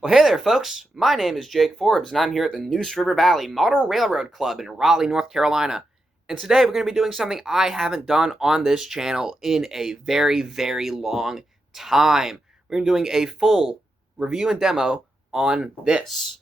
Well, hey there, folks. My name is Jake Forbes, and I'm here at the Neuse River Valley Model Railroad Club in Raleigh, North Carolina. And today we're going to be doing something I haven't done on this channel in a very, very long time. We're doing a full review and demo on this.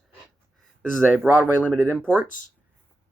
This is a Broadway Limited Imports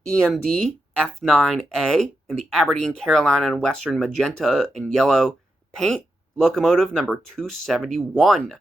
EMD F9a in the Aberdeen, Carolina, and Western magenta and yellow paint locomotive number 271.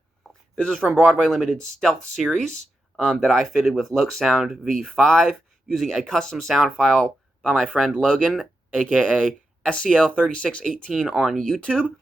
This is from Broadway Limited Stealth Series that I fitted with Loksound V5 using a custom sound file by my friend Logan, aka SCL3618 on YouTube.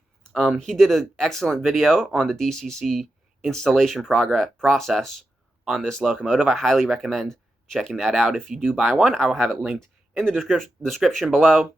He did an excellent video on the DCC installation process on this locomotive. I highly recommend checking that out. If you do buy one, I will have it linked in the description below.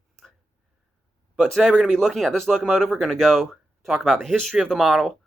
But today we're going to be looking at this locomotive. We're going to go talk about the history of the model,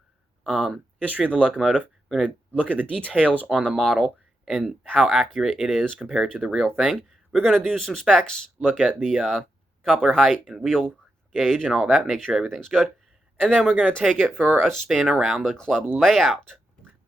history of the locomotive. We're going to look at the details on the model and how accurate it is compared to the real thing. We're going to do some specs, look at the coupler height and wheel gauge and all that, make sure everything's good. And then we're going to take it for a spin around the club layout.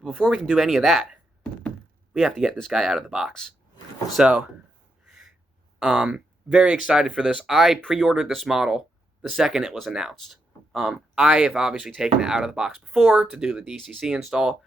But before we can do any of that, we have to get this guy out of the box. So, very excited for this. I pre-ordered this model the second it was announced. I have obviously taken it out of the box before to do the DCC install.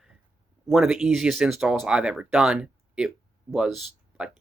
One of the easiest installs I've ever done. It was like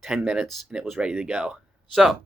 10 minutes and it was ready to go. So,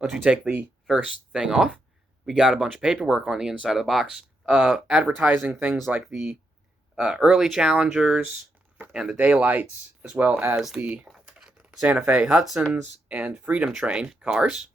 once we take the first thing off, we got a bunch of paperwork on the inside of the box, advertising things like the early Challengers and the Daylights, as well as the Santa Fe Hudsons and Freedom Train cars.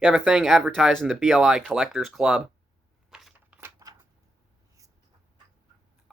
You have a thing advertising the BLI Collectors Club.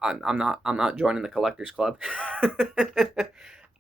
I'm not joining the Collectors Club.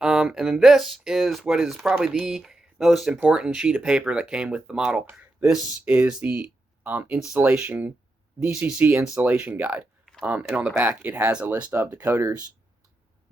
And then this is what is probably the most important sheet of paper that came with the model. This is the DCC installation guide. And on the back, it has a list of decoders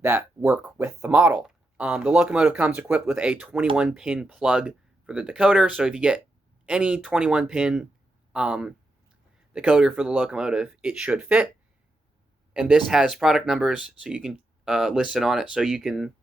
that work with the model. The locomotive comes equipped with a 21-pin plug for the decoder. So if you get any 21-pin decoder for the locomotive, it should fit. And this has product numbers so you can listen on it so you can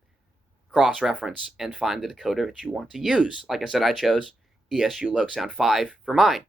cross-reference and find the decoder that you want to use. Like I said, I chose ESU Loksound 5 for mine.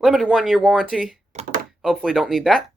Limited 1-year warranty. Hopefully don't need that.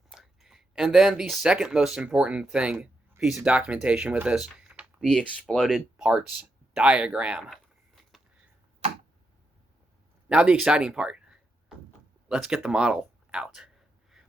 And then the second most important piece of documentation with this, the exploded parts diagram. Now the exciting part. Let's get the model out.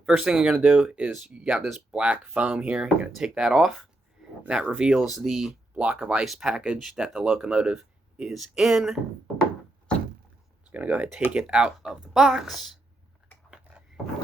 First thing you're going to do is you got this black foam here. You're going to take that off. That reveals the block of ice package that the locomotive is in. Just going to go ahead and take it out of the box.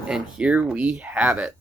And here we have it.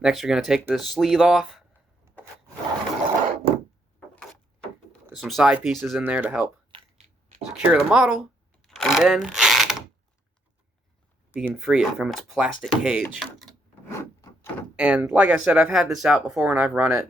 Next, we're going to take the sleeve off. There's some side pieces in there to help secure the model. And then you can free it from its plastic cage. And like I said, I've had this out before and I've run it.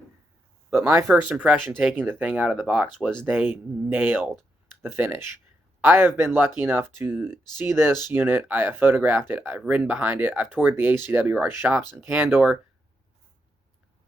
But my first impression taking the thing out of the box was they nailed the finish. I have been lucky enough to see this unit. I have photographed it. I've ridden behind it. I've toured the ACWR shops in Candor.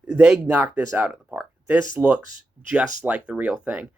They knocked this out of the park. This looks just like the real thing.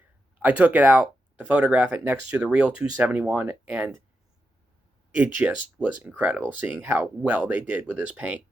I took it out to photograph it next to the real 271, and it just was incredible seeing how well they did with this paint.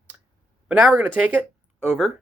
But now we're going to take it over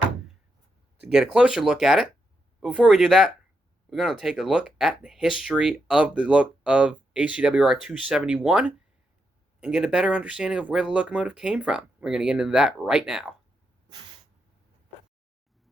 to get a closer look at it. Before we do that, we're going to take a look at the history of the look of ACWR 271 and get a better understanding of where the locomotive came from. We're going to get into that right now.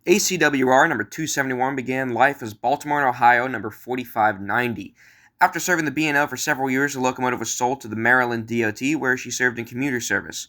ACWR number 271 began life as Baltimore and Ohio number 4590. After serving the B&O for several years, the locomotive was sold to the Maryland DOT, where she served in commuter service.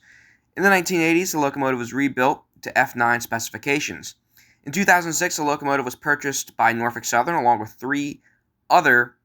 In the 1980s, the locomotive was rebuilt to F9 specifications. In 2006, the locomotive was purchased by Norfolk Southern along with 3 other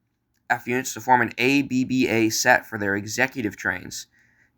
F units to form an ABBA set for their executive trains.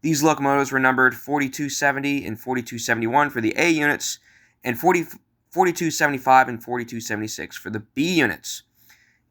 These locomotives were numbered 4270 and 4271 for the A units and 4275 and 4276 for the B units.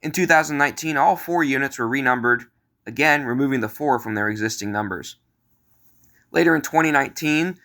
In 2019, all 4 units were renumbered, again removing the 4 from their existing numbers. Later in 2019,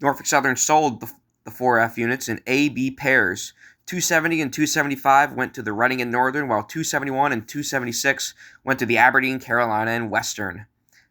Norfolk Southern sold the 4F units in A-B pairs. 270 and 275 went to the Reading and Northern, while 271 and 276 went to the Aberdeen, Carolina, and Western.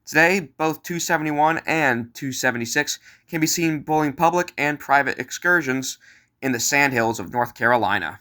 Today, both 271 and 276 can be seen bowling public and private excursions in the Sandhills of North Carolina.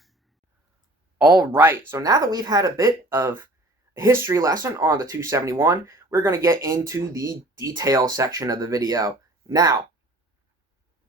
All right, so now that we've had a bit of a history lesson on the 271, we're going to get into the detail section of the video. Now,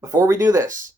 before we do this,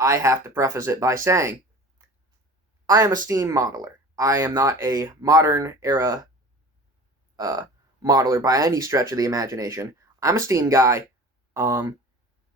I have to preface it by saying, I am a steam modeler. I am not a modern era modeler by any stretch of the imagination. I'm a steam guy. And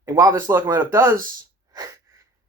while this locomotive does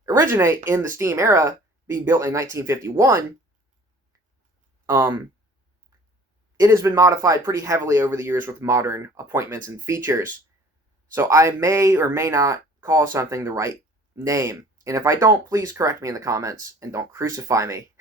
originate in the steam era, being built in 1951, it has been modified pretty heavily over the years with modern appointments and features. So I may or may not call something the right name. And if I don't, please correct me in the comments and don't crucify me.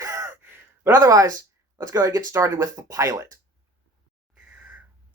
But otherwise, let's go ahead and get started with the pilot.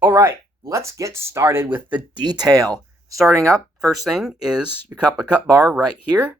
All right, let's get started with the detail. Starting up, first thing is your cut bar right here.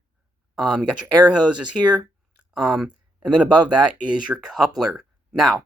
You got your air hoses here. And then above that is your coupler. Now,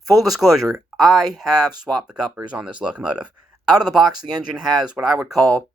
full disclosure, I have swapped the couplers on this locomotive. Out of the box, the engine has what I would call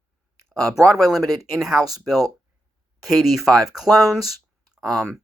Broadway Limited in-house built KD5 clones. I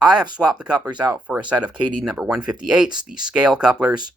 have swapped the couplers out for a set of KD number 158s, the scale couplers.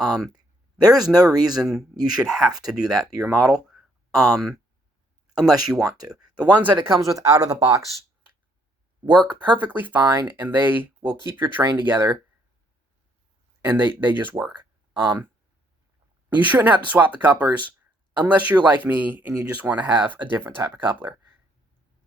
There is no reason you should have to do that to your model, unless you want to. The ones that it comes with out of the box work perfectly fine, and they will keep your train together, and they just work. You shouldn't have to swap the couplers unless you're like me and you just want to have a different type of coupler.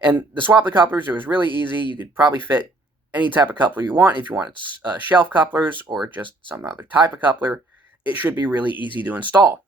And the swap the couplers, it was really easy. You could probably fit any type of coupler you want. If you wanted shelf couplers or just some other type of coupler, it should be really easy to install.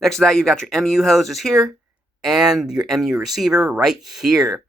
Next to that, you've got your MU hoses here and your MU receiver right here.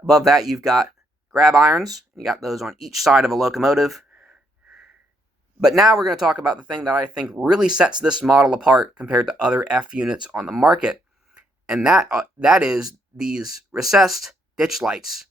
Above that, you've got grab irons. You got those on each side of a locomotive. But now we're going to talk about the thing that I think really sets this model apart compared to other F units on the market. And that is these recessed ditch lights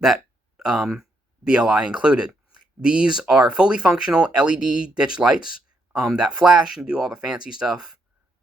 that BLI included. These are fully functional LED ditch lights that flash and do all the fancy stuff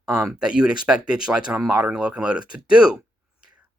that you would expect ditch lights on a modern locomotive to do.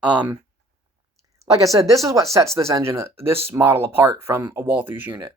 Like I said, this is what sets this model apart from a Walthers unit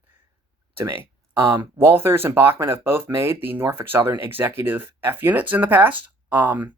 to me. Walthers and Bachmann have both made the Norfolk Southern executive F units in the past. And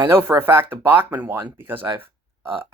I know for a fact the Bachmann one, because I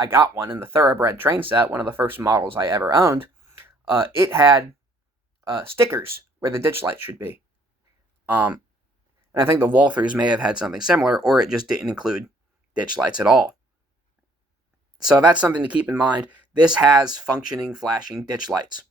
got one in the Thoroughbred train set, one of the first models I ever owned. It had stickers where the ditch light should be. And I think the Walthers may have had something similar, or it just didn't include ditch lights at all. So that's something to keep in mind. This has functioning flashing ditch lights.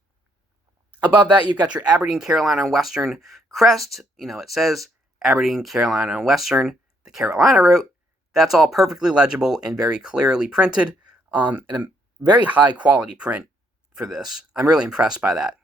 Above that, you've got your Aberdeen, Carolina, and Western crest. You know, it says Aberdeen, Carolina, and Western, the Carolina route. That's all perfectly legible and very clearly printed, and a very high quality print for this. I'm really impressed by that.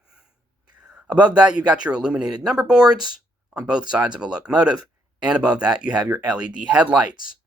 Above that, you've got your illuminated number boards on both sides of a locomotive, and above that, you have your LED headlights.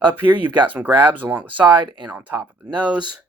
Up here, you've got some grabs along the side and on top of the nose.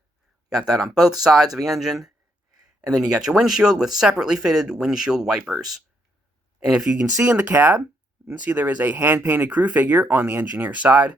Got that on both sides of the engine. And then you got your windshield with separately fitted windshield wipers. And if you can see in the cab, you can see there is a hand-painted crew figure on the engineer side.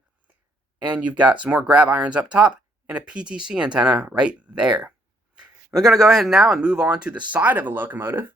And you've got some more grab irons up top and a PTC antenna right there. We're going to go ahead now and move on to the side of a locomotive.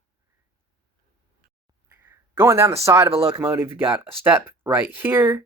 Going down the side of a locomotive, you've got a step right here.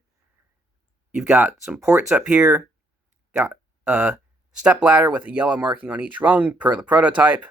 You've got some ports up here. Got a step ladder with a yellow marking on each rung per the prototype.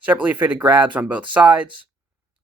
Separately fitted grabs on both sides.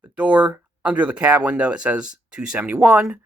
The door, under the cab window, it says 271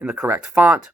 in the correct font.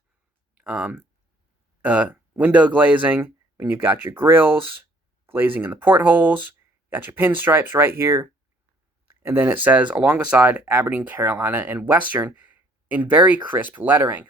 Window glazing, when you've got your grills, glazing in the portholes. Got your pinstripes right here. And then it says, along the side, Aberdeen, Carolina, and Western in very crisp lettering.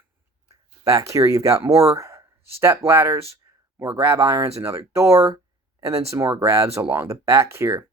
Back here, you've got more step ladders, more grab irons, another door, and then some more grabs along the back here.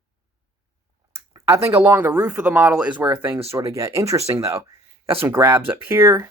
I think along the roof of the model is where things sort of get interesting, though. Got some grabs up here,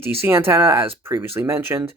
PTC antenna, as previously mentioned,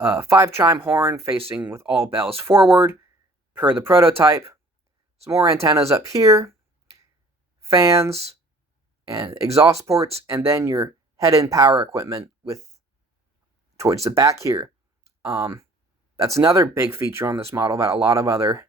5-chime horn facing with all bells forward, per the prototype, some more antennas up here, fans, and exhaust ports, and then your head-end power equipment with towards the back here. That's another big feature on this model that a lot of other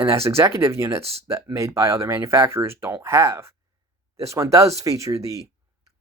NS executive units that made by other manufacturers don't have. This one does feature the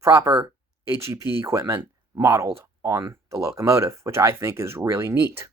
proper HEP equipment modeled on the locomotive, which I think is really neat.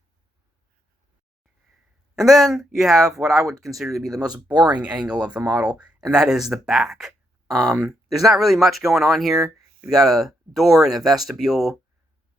And then you have what I would consider to be the most boring angle of the model, and that is the back. There's not really much going on here. You've got a door and a vestibule,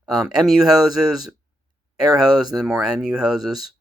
MU hoses, air hose, and then more MU hoses,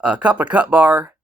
a coupler cut bar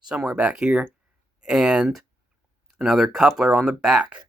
somewhere back here, and another coupler on the back.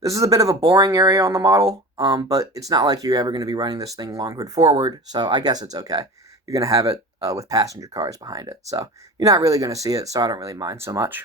This is a bit of a boring area on the model, but it's not like you're ever going to be running this thing longward forward, so I guess it's okay. You're going to have it with passenger cars behind it, so you're not really going to see it, so I don't really mind so much.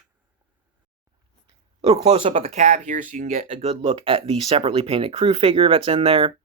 A little close-up of the cab here so you can get a good look at the separately painted crew figure that's in there.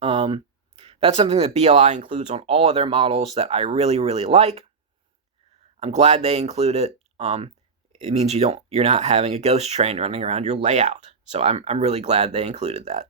That's something that BLI includes on all of their models that I really, really like. I'm glad they include it. It means you're not having a ghost train running around your layout. So I'm really glad they included that.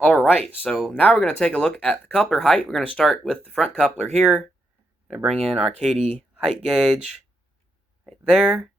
Alright, so now we're going to take a look at the coupler height. We're going to start with the front coupler here. I'm going to bring in our KD height gauge right there.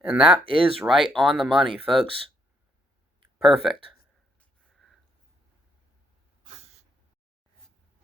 And that is right on the money, folks. Perfect.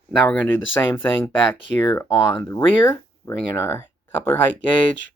Now we're going to do the same thing back here on the rear. Bring in our coupler height gauge.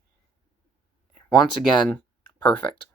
Once again, perfect.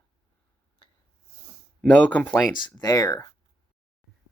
No complaints there.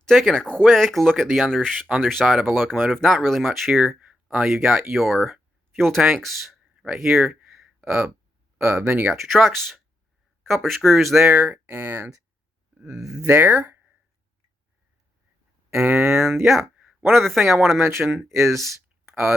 Taking a quick look at the underside of a locomotive. Not really much here. You've got your fuel tanks right here. Then you got your trucks. Coupler screws there and there. And yeah. One other thing I want to mention is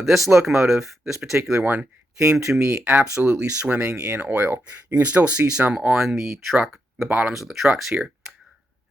this locomotive, this particular one, came to me absolutely swimming in oil. You can still see some on the truck, the bottoms of the trucks here.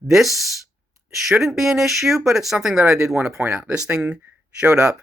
This shouldn't be an issue, but it's something that I did want to point out. This thing showed up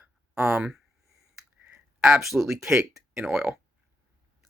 absolutely caked in oil.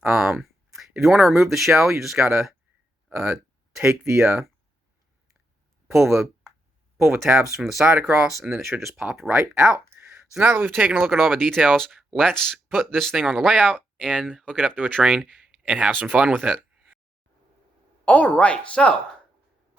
If you want to remove the shell, you just gotta take the pull the tabs from the side across, and then it should just pop right out. So now that we've taken a look at all the details, let's put this thing on the layout and hook it up to a train and have some fun with it. Alright, so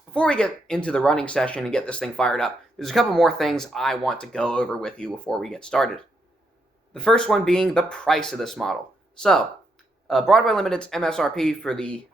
before we get into the running session and get this thing fired up, there's a couple more things I want to go over with you before we get started. The first one being the price of this model. So, Broadway Limited's MSRP for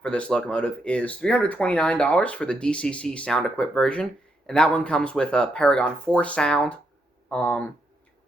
this locomotive is $329 for the DCC sound-equipped version, and that one comes with a Paragon 4 sound.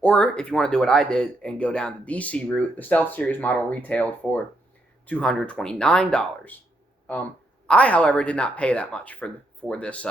Or if you want to do what I did and go down the DC route, the Stealth Series model retailed for $229. I, however, did not pay that much for this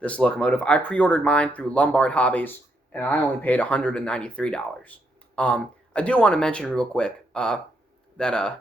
this locomotive. I pre-ordered mine through Lombard Hobbies, and I only paid $193. I do want to mention real quick that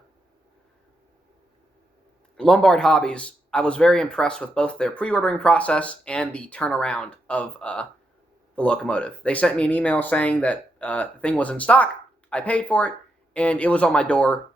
Lombard Hobbies, I was very impressed with both their pre-ordering process and the turnaround of the locomotive. They sent me an email saying that the thing was in stock, I paid for it, and it was on my door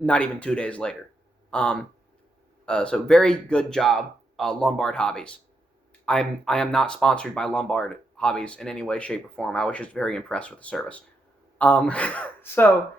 not even 2 days later. So very good job, Lombard Hobbies. I am not sponsored by Lombard Hobbies in any way, shape, or form. I was just very impressed with the service. So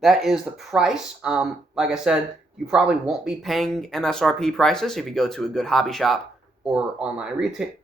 that is the price. Like I said, you probably won't be paying MSRP prices if you go to a good hobby shop or online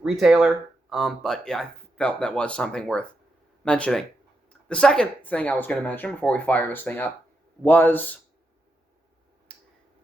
retailer. But yeah, I felt that was something worth mentioning. The second thing I was going to mention before we fire this thing up was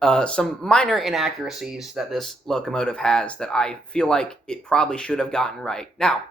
some minor inaccuracies that this locomotive has that I feel like it probably should have gotten right. Now,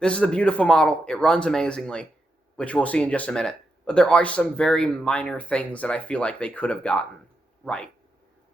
this is a beautiful model. It runs amazingly, which we'll see in just a minute. But there are some very minor things that I feel like they could have gotten right.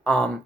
But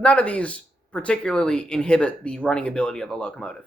none of these particularly inhibit the running ability of the locomotive.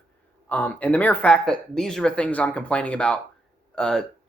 And the mere fact that these are the things I'm complaining about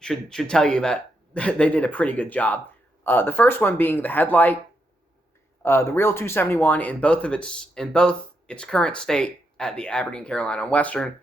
should tell you that they did a pretty good job. The first one being the headlight. The real 271 in both its current state at the Aberdeen, Carolina and Western,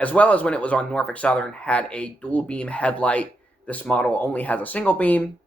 as well as when it was on Norfolk Southern, had a dual beam headlight. This model only has a single beam.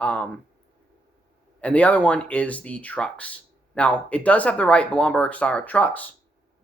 And the other one is the trucks. Now, it does have the right Blomberg style trucks,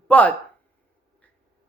but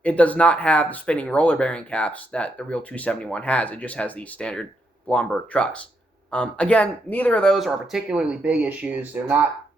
it does not have the spinning roller bearing caps that the real 271 has. It just has these standard Blomberg trucks. Again, neither of those are particularly big issues. They're not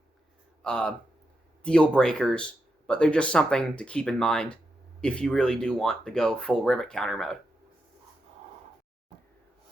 deal breakers, but they're just something to keep in mind if you really do want to go full rivet counter mode.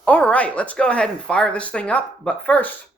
All right, let's go ahead and fire this thing up. But first,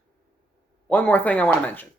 one more thing I want to mention.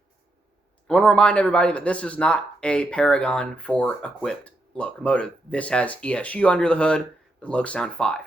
I want to remind everybody that this is not a Paragon 4 equipped locomotive. This has ESU under the hood, the Loksound 5.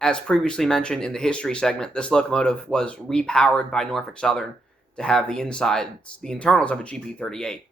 As previously mentioned in the history segment, this locomotive was repowered by Norfolk Southern to have the internals of a GP38.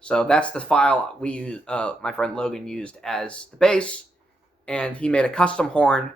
So that's the file we use, my friend Logan used as the base, and he made a custom horn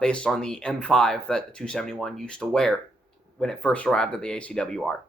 based on the M5 that the 271 used to wear when it first arrived at the ACWR.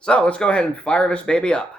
So let's go ahead and fire this baby up.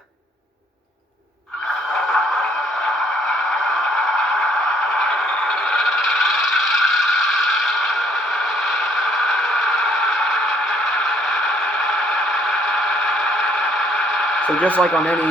So just like on any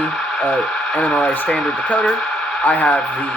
NMLA standard decoder, I have the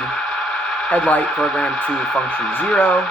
headlight programmed to function 0.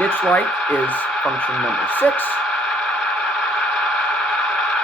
Ditch light is function number 6.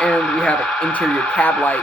And we have an interior cab light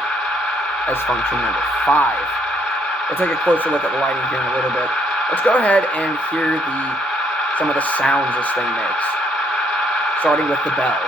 as function number 5. We'll take a closer look at the lighting here in a little bit. Let's go ahead and hear some of the sounds this thing makes, starting with the bell.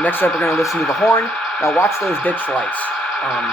Next up, we're going to listen to the horn. Now watch those ditch lights on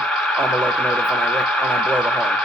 the locomotive when I blow the horn.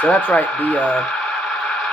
So that's right, the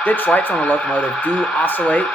ditch lights on the locomotive do oscillate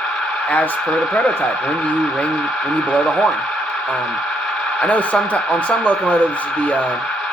as per the prototype when you blow the horn. I know on some locomotives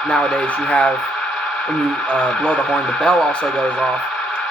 nowadays you have, when you blow the horn, the bell also goes off.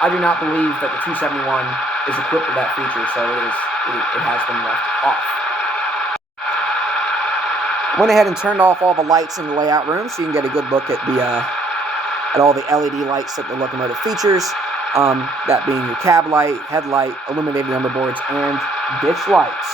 I do not believe that the 271 is equipped with that feature, so it has been left off. Went ahead and turned off all the lights in the layout room so you can get a good look at at all the LED lights that the locomotive features. That being your cab light, headlight, illuminated number boards, and ditch lights.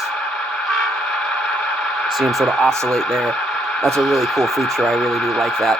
See them sort of oscillate there. That's a really cool feature. I really do like that.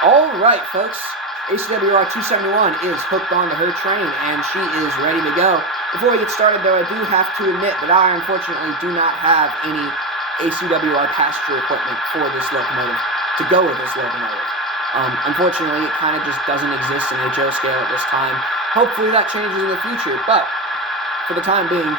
All right, folks. ACWR 271 is hooked onto her train, and she is ready to go. Before we get started, though, I do have to admit that I unfortunately do not have any ACWR passenger equipment for this locomotive to go with this locomotive. Unfortunately, it kind of just doesn't exist in HO scale at this time. Hopefully that changes in the future, but for the time being,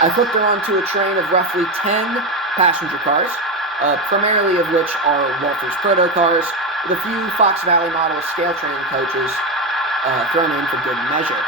I've hooked her onto a train of roughly 10 passenger cars, primarily of which are Walters Proto cars, with a few Fox Valley model scale train coaches thrown in for good measure.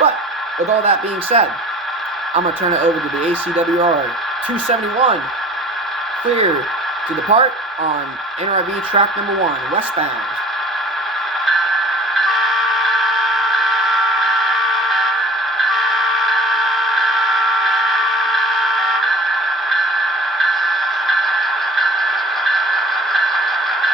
But, with all that being said, I'm going to turn it over to the ACWR 271, clear to depart on NRV track number 1, westbound.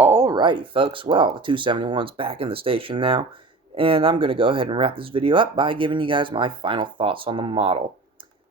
Alrighty, folks. Well, the 271's back in the station now, and I'm going to go ahead and wrap this video up by giving you guys my final thoughts on the model.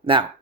Now,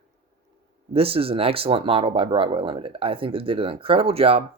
this is an excellent model by Broadway Limited. I think they did an incredible job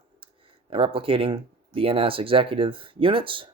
at replicating the NS executive units.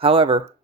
However,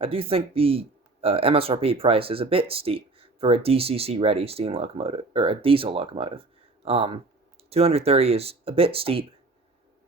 I do think the MSRP price is a bit steep for a DCC-ready steam locomotive, or a diesel locomotive. $230 is a bit steep,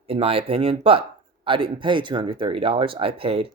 in my opinion, but I didn't pay $230. I paid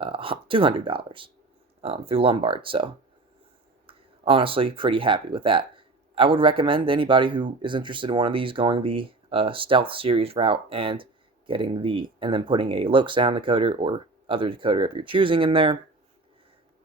$200 through Lombard, so honestly, pretty happy with that. I would recommend anybody who is interested in one of these going the Stealth Series route and getting and then putting a Loksound decoder or other decoder if you're choosing in there.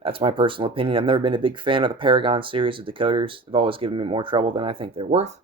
That's my personal opinion. I've never been a big fan of the Paragon series of decoders. They've always given me more trouble than I think they're worth.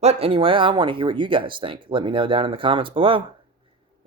But anyway, I want to hear what you guys think. Let me know down in the comments below.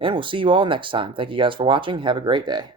And we'll see you all next time. Thank you guys for watching. Have a great day.